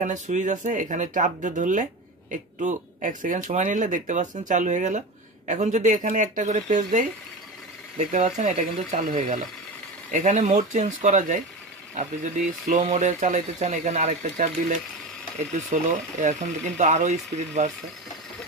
এখানে সুইচ আছে, এখানে চাপ দিয়ে ধরলে একটু 1 সেকেন্ড সময় নিলে দেখতে পাচ্ছেন চালু হয়ে গেল। এখন যদি এখানে একটা করে প্রেস দেই দেখতে পাচ্ছেন এটা কিন্তু চালু হয়ে গেল। এখানে মোড চেঞ্জ করা যায়, আপনি যদি স্লো মোডে চালাইতে চান এখানে আরেকটা চাপ দিলে একটু স্লো, এখন কিন্তু আরও স্পিড বাড়ছে।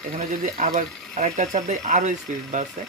এখানে যদি আবার আরেকটা চাপ দেয় আরও স্পিড বাড়ছে।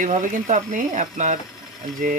এইভাবে কিন্তু আপনি আপনার যে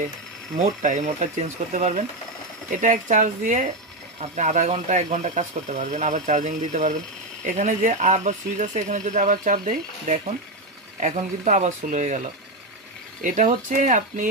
মোডটা এই মোডটা চেঞ্জ করতে পারবেন। এটা এক চার্জ দিয়ে আপনি আধা ঘন্টা 1 ঘন্টা কাজ করতে পারবেন, আবার চার্জিং দিতে পারবেন। এখানে যে আবার সুইচ আছে এখানে যদি আবার চাপ দেই দেখুন এখন কিন্তু আবার স্লো হয়ে গেল। এটা হচ্ছে আপনি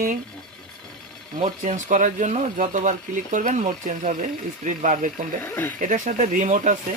মোড চেঞ্জ করার জন্য যতবার ক্লিক করবেন মোড চেঞ্জ হবে, স্পিড বাড়বে কমবে। এটার সাথে রিমোট আছে,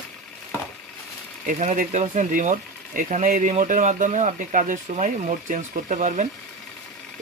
এখানে দেখতে পাচ্ছেন রিমোট। এখানে এই রিমোটের মাধ্যমেও আপনি কাজের সময় মোড চেঞ্জ করতে পারবেন।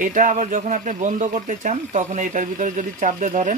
এটা আবার যখন আপনি বন্ধ করতে চান তখন এটার ভিতরে যদি চাপ দিয়ে ধরেন,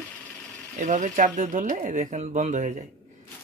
এভাবে চাপ দিয়ে ধরলে দেখেন বন্ধ হয়ে যায়।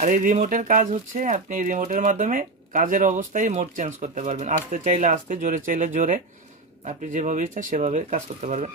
আর এই রিমোটের কাজ হচ্ছে আপনি এই রিমোটের মাধ্যমে কাজের অবস্থায় মোড চেঞ্জ করতে পারবেন, আস্তে চাইলে আস্তে, জোরে চাইলে জোরে, আপনি যেভাবে ইচ্ছা সেভাবে কাজ করতে পারবেন।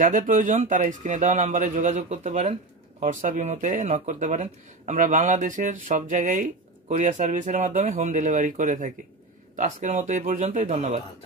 যাদের প্রয়োজন তারা স্ক্রিনে দেওয়া নাম্বারে যোগাযোগ করতে পারেন, হোয়াটসঅ্যাপ ইমোতে নক করতে পারেন। আমরা বাংলাদেশের সব জায়গায় কুরিয়ার সার্ভিসের মাধ্যমে হোম ডেলিভারি করে থাকি। তো আজকের মতো এই পর্যন্তই, ধন্যবাদ।